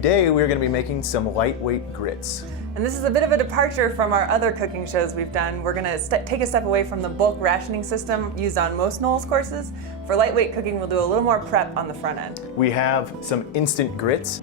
Today we're going to be making some lightweight grits. And this is a bit of a departure from our other cooking shows we've done. We're going to take a step away from the bulk rationing system used on most NOLS courses. For lightweight cooking, we'll do a little more prep on the front end. We have some instant grits,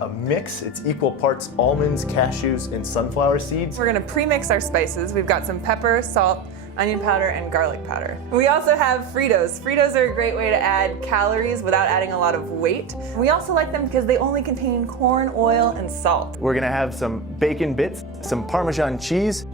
a mix. It's equal parts almonds, cashews, and sunflower seeds. We're going to pre-mix our spices. We've got some pepper, salt, onion powder, and garlic powder. We also have Fritos. Fritos are a great way to add calories without adding a lot of weight. We also like them because they only contain corn oil and salt. We're gonna have some bacon bits, some Parmesan cheese,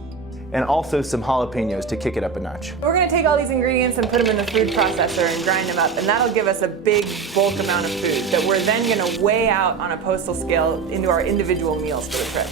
and also some jalapeños to kick it up a notch. We're gonna take all these ingredients and put them in the food processor and grind them up, and that'll give us a big bulk amount of food that we're then gonna weigh out on a postal scale into our individual meals for the trip.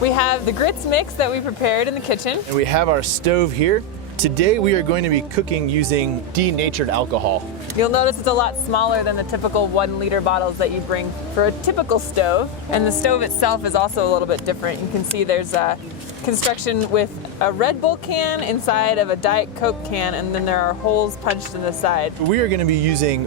We have the grits mix that we prepared in the kitchen. And we have our stove here. Today we are going to be cooking using denatured alcohol. You'll notice it's a lot smaller than the typical 1 liter bottles that you bring for a typical stove. And the stove itself is also a little bit different. You can see there's a construction with a Red Bull can inside of a Diet Coke can, and then there are holes punched in the side. We are going to be using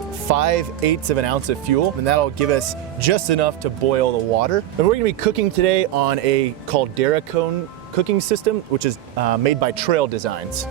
5/8 of an ounce of fuel, and that'll give us just enough to boil the water. And we're going to be cooking today on a caldera cone cooking system, which is made by Trail Designs.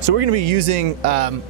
So we're going to be using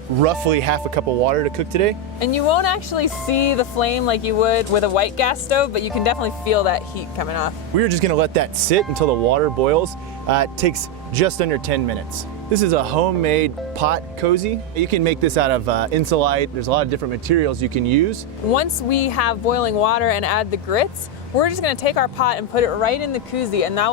roughly half a cup of water to cook today. And you won't actually see the flame like you would with a white gas stove, but you can definitely feel that heat coming off. We're just going to let that sit until the water boils. It takes just under 10 minutes. This is a homemade pot cozy. You can make this out of insulite. There's a lot of different materials you can use. Once we have boiling water and add the grits, we're just going to take our pot and put it right in the koozie, and that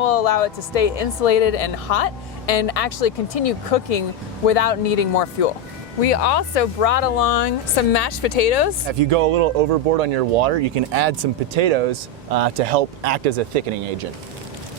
will allow it to stay insulated and hot and actually continue cooking without needing more fuel. We also brought along some mashed potatoes. If you go a little overboard on your water, you can add some potatoes to help act as a thickening agent.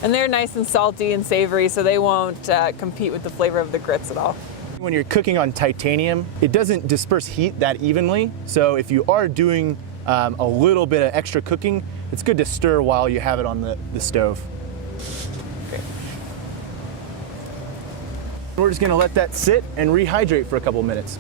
And they're nice and salty and savory, so they won't compete with the flavor of the grits at all. When you're cooking on titanium, it doesn't disperse heat that evenly. So if you are doing a little bit of extra cooking, it's good to stir while you have it on the stove. Okay. We're just gonna let that sit and rehydrate for a couple minutes.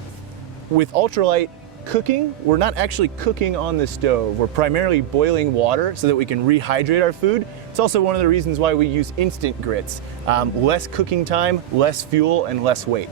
With ultralight cooking, we're not actually cooking on the stove. We're primarily boiling water so that we can rehydrate our food. It's also one of the reasons why we use instant grits. Less cooking time, less fuel, and less weight.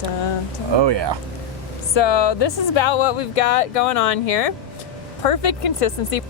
Dun, dun. Oh yeah. So this is about what we've got going on here. Perfect consistency.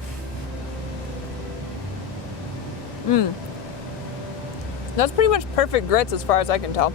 That's pretty much perfect grits as far as I can tell.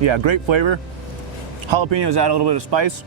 Yeah, great flavor. Jalapenos add a little bit of spice.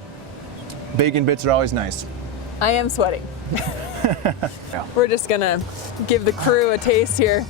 Bacon bits are always nice. I am sweating. Yeah. We're just gonna give the crew a taste here.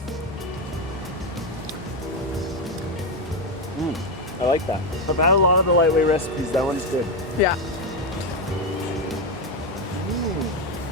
I like that. I've had a lot of the lightweight recipes. That one's good. Yeah.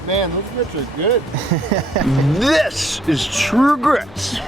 Man, those grits are good. This is true grits. It's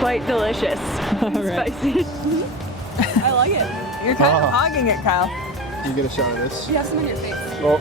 quite delicious. Spicy. I like it. You're kind of hogging it, Kyle. You get a shot of this. You have some on your face. Oh.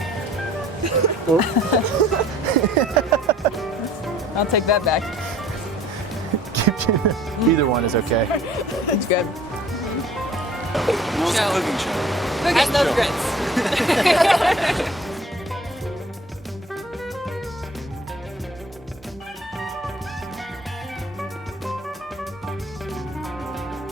I'll take that back. Either one is okay. It's good. Cooking show. And those grits.